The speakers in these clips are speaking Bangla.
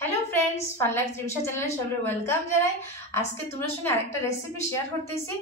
হ্যালো ফ্রেন্ডস, ফান লাইফ ত্রিবিষা চ্যানেলে সবাই ওয়েলকাম জানাই। আজকে তোমার সঙ্গে আরেকটা রেসিপি শেয়ার করতেছি।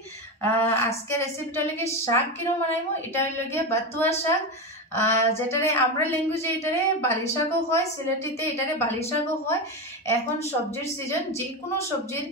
আজকে রেসিপিটা লাগে শাক কিরকম বানাইবো। এটা লাগে বাতুয়া শাক, যেটারে আমরা ল্যাঙ্গুয়েজে এটারে বালি শাকও হয়, সিলেটিতে এটারে বালি শাকও হয়। এখন সবজির সিজন, যে কোনো সবজির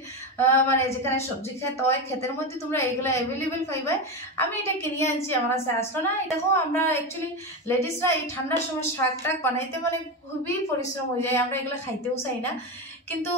মানে যেখানে সবজি ক্ষেত হয়, ক্ষেতের মধ্যে তোমরা এগুলো অ্যাভেলেবেল পাইবে। আমি এটা কিনে আনছি, আমার কাছে আসলো না। দেখো, আমরা অ্যাকচুয়ালি লেডিসরা এই ঠান্ডার সময় শাক টাক বানাইতে মানে খুবই পরিশ্রম হয়ে যায়, আমরা এগুলো খাইতেও চাই না। কিন্তু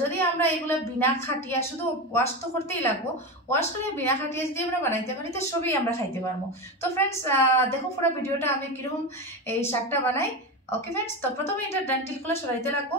যদি আমরা এগুলো বিনা খাটিয়া, শুধু ওয়াশ তো করতেই লাগবো, ওয়াশ করে বিনা খাটিয়া যদি আমরা বানাইতে পারি তো সবই আমরা খাইতে পারবো। তো ফ্রেন্ডস, দেখো পুরো ভিডিওটা আমি কিরকম এই শাকটা বানাই। ওকে ফ্রেন্ডস, তো প্রথমে এটা ডান্টিলগুলো সরাইতে লাগবো।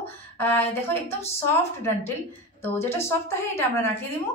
দেখো একদম সফট ডান্টিল, তো যেটা সফট থাকে এটা আমরা রাখিয়ে দিব।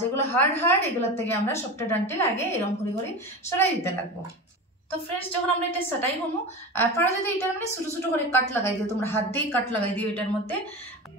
যেগুলো হার্ড এগুলোর থেকে আমরা সবটা ডান্টিল আগে এরকম করে করে সরাই দিতে লাগবো। তো ফ্রেন্ডস, যখন আমরা এটা সেটাই হমো, পরে যদি এটার মানে ছোটো ছোটো করে কাট লাগাই দিও, তোমরা হাত দিয়েই কাট লাগাই দিও এটার মধ্যে।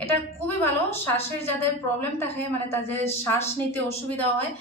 এটা খুবই ভালো, শ্বাসের যাদের প্রবলেম থাকে, মানে তাদের শ্বাস নিতে অসুবিধা হয়,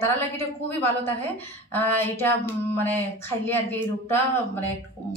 তারা লাগে এটা খুবই ভালো থাকে। এটা মানে খাইলে আর কি এই রোগটা মানে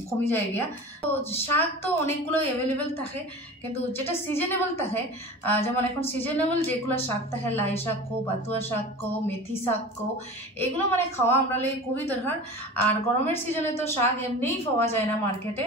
কমে যায় গিয়া। তো শাক তো অনেকগুলো অ্যাভেলেবেল থাকে, কিন্তু যেটা সিজনেবল থাকে, যেমন এখন সিজনেবল যেগুলো শাক থাকে, লাই শাক কো, বাতুয়া শাক কো, মেথি শাক কো, এগুলো মানে খাওয়া আমরা লাগে খুবই দরকার। আর গরমের সিজনে তো শাক এমনিই পাওয়া যায় না মার্কেটে,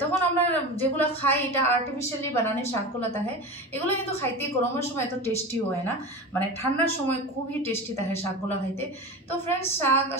তখন আমরা যেগুলো খাই এটা আর্টিফিশিয়ালি বানানো শাকগুলো থাকে, এগুলো কিন্তু খাইতে গরমের সময় এত টেস্টি হয় না, মানে ঠান্ডার সময় খুবই টেস্টি থাকে শাকগুলো খাইতে। তো ফ্রেন্ডস,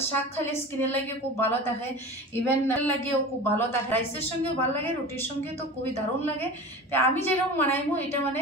শাক খাইলে স্কিনের লাগে খুব ভালো থাকে, ইভেন লাগেও খুব ভালো থাকে, রাইসের সঙ্গেও ভালো লাগে, রুটির সঙ্গে তো খুবই দারুণ লাগে। তো আমি যেরকম বানাইমু এটা মানে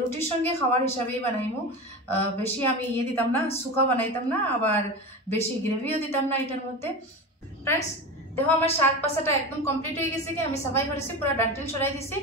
রুটির সঙ্গে খাওয়ার হিসাবেই বানাইমু। বেশি আমি দিতাম না, শুকা বানাইতাম না, আবার বেশি গ্রেভিও দিতাম না এটার মধ্যে। ফ্রেন্ডস, দেখো আমার শাক পাশাটা একদম কমপ্লিট হয়ে গেছে, কি আমি সাফাই করেছি, পুরো ডান্টিল সরাই দিছি।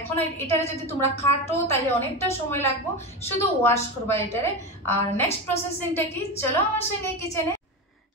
এখন এটারে যদি তোমরা কাটো তাইলে অনেকটা সময় লাগবো, শুধু ওয়াশ করবা এটারে। আর নেক্সট প্রসেসিংটা কি, চলো আমার সঙ্গে কিচেনে।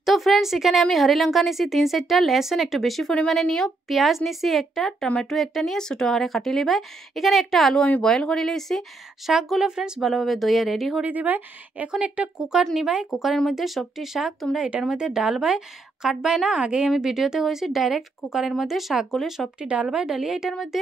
তো ফ্রেন্ডস, এখানে আমি হরি লঙ্কা নিছি 3-4টা, লেসন একটু বেশি পরিমাণে নিও, পেঁয়াজ নিছি একটা, টমেটো একটা নিয়ে ছোটো হারে কাটি লিবাই। এখানে একটা আলু আমি বয়েল করে লইছি। শাকগুলো ফ্রেন্ডস ভালোভাবে ধুয়ে রেডি করে দিবাই। এখন একটা কুকার নিবাই, কুকারের মধ্যে সবটি শাক তোমরা এটার মধ্যে ডালবাই, কাটবাই না। আগেই আমি ভিডিওতে হয়েছি, ডাইরেক্ট কুকারের মধ্যে শাকগুলো সবটি ডালবাই, ডালিয়ে এটার মধ্যে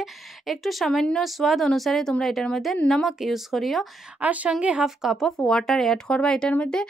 একটু সামান্য স্বাদ অনুসারে তোমরা এটার মধ্যে নমক ইউজ করিও, আর সঙ্গে half cup of water add করবা এটার মধ্যে।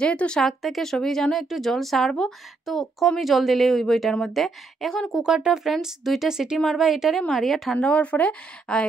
যেহেতু শাক থেকে সবই জানো একটু জল সারবো, তো কমই জল দিলেই হইব এটার মধ্যে। এখন কুকারটা ফ্রেন্ডস 2টা সিটি মারবা, এটারে মারিয়া ঠান্ডা হওয়ার পরে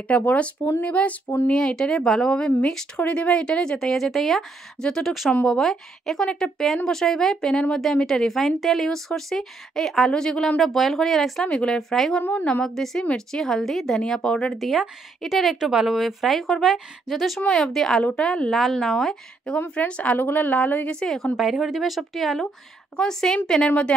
একটা বড় স্পুন নিবা, স্পুন নিয়ে এটারে ভালোভাবে মিক্সড করে দিবা, এটারে যেতাইয়া যতটুকু সম্ভব হয়। এখন একটা প্যান বসাইবা, প্যানের মধ্যে আমি এটা রিফাইন তেল ইউজ করছি। এই আলু যেগুলো আমরা বয়েল করিয়ে রাখছিলাম এগুলো ফ্রাই করবো, নমক দিছি, মির্চি, হলদি, ধনিয়া পাউডার দিয়া এটার একটু ভালোভাবে ফ্রাই করবাই, যত সময় অবধি আলুটা লাল না হয়। দেখুন ফ্রেন্ডস, আলুগুলো লাল হয়ে গেছে, এখন বাইরে করে দিবে সবটি আলু। এখন সেম প্যানের মধ্যে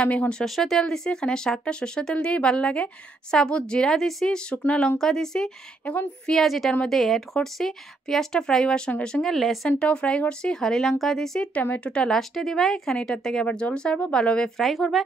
আমি এখন সর্ষে তেল দিছি, এখানে শাকটা সর্ষে তেল দিয়েই ভালো লাগে। সাবুত জিরা দিছি, শুকনো লঙ্কা দিছি, এখন পেঁয়াজ এটার মধ্যে অ্যাড করছি। পেঁয়াজটা ফ্রাই হওয়ার সঙ্গে সঙ্গে লেসনটাও ফ্রাই করছি, হরি লঙ্কা দিছি, টমেটোটা লাস্টে দিবাই, এখানে এটার থেকে আবার জল সারবো, ভালোভাবে ফ্রাই করবে।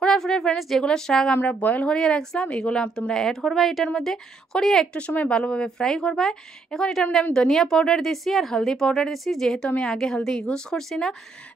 করার পরে ফ্রেন্ডস, যেগুলো শাক আমরা বয়েল করিয়ে রাখছিলাম এগুলো তোমরা অ্যাড করবা এটার মধ্যে, করিয়ে একটু সময় ভালোভাবে ফ্রাই করবা। এখন এটার মধ্যে আমি ধনিয়া পাউডার দিছি আর হলদি পাউডার দিছি, যেহেতু আমি আগে হলদি ইউজ করছি না,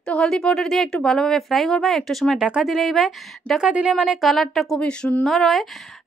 তো হলদি পাউডার দিয়ে একটু ভালোভাবে ফ্রাই করবা, একটু সময় ঢাকা দিলেই ভাই। ঢাকা দিলে মানে কালারটা খুবই সুন্দর হয়।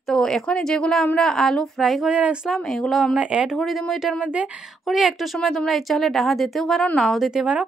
তো এখন যেগুলো আমরা আলু ফ্রাই করে রাখছিলাম এগুলো আমরা অ্যাড করে দেবো এটার মধ্যে, করিয়ে একটু সময় তোমরা ইচ্ছা হলে ঢাকা দিতেও পারো, নাও দিতে পারো।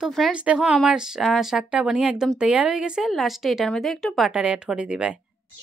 তো ফ্রেন্ডস, দেখো আমার শাকটা বানিয়ে একদম তৈয়ার হয়ে গেছে, লাস্টে এটার মধ্যে একটু বাটার অ্যাড করে দিবাই।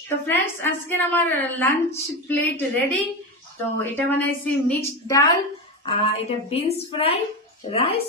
তো ফ্রেন্ডস, আজকের আমার লাঞ্চ প্লেট রেডি। তো এটা বানাইছি মিক্সড ডাল, এটা বিনস ফ্রাই, রাইস,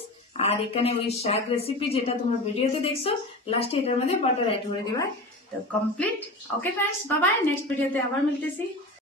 আর এখানে ওই শাক রেসিপি যেটা তোমরা ভিডিওতে দেখছো, লাস্টে এটার মধ্যে বাটার অ্যাড করে দিবাই। তো complete. Okay friends, bye bye, next ভিডিওতে আবার মিলতেছি।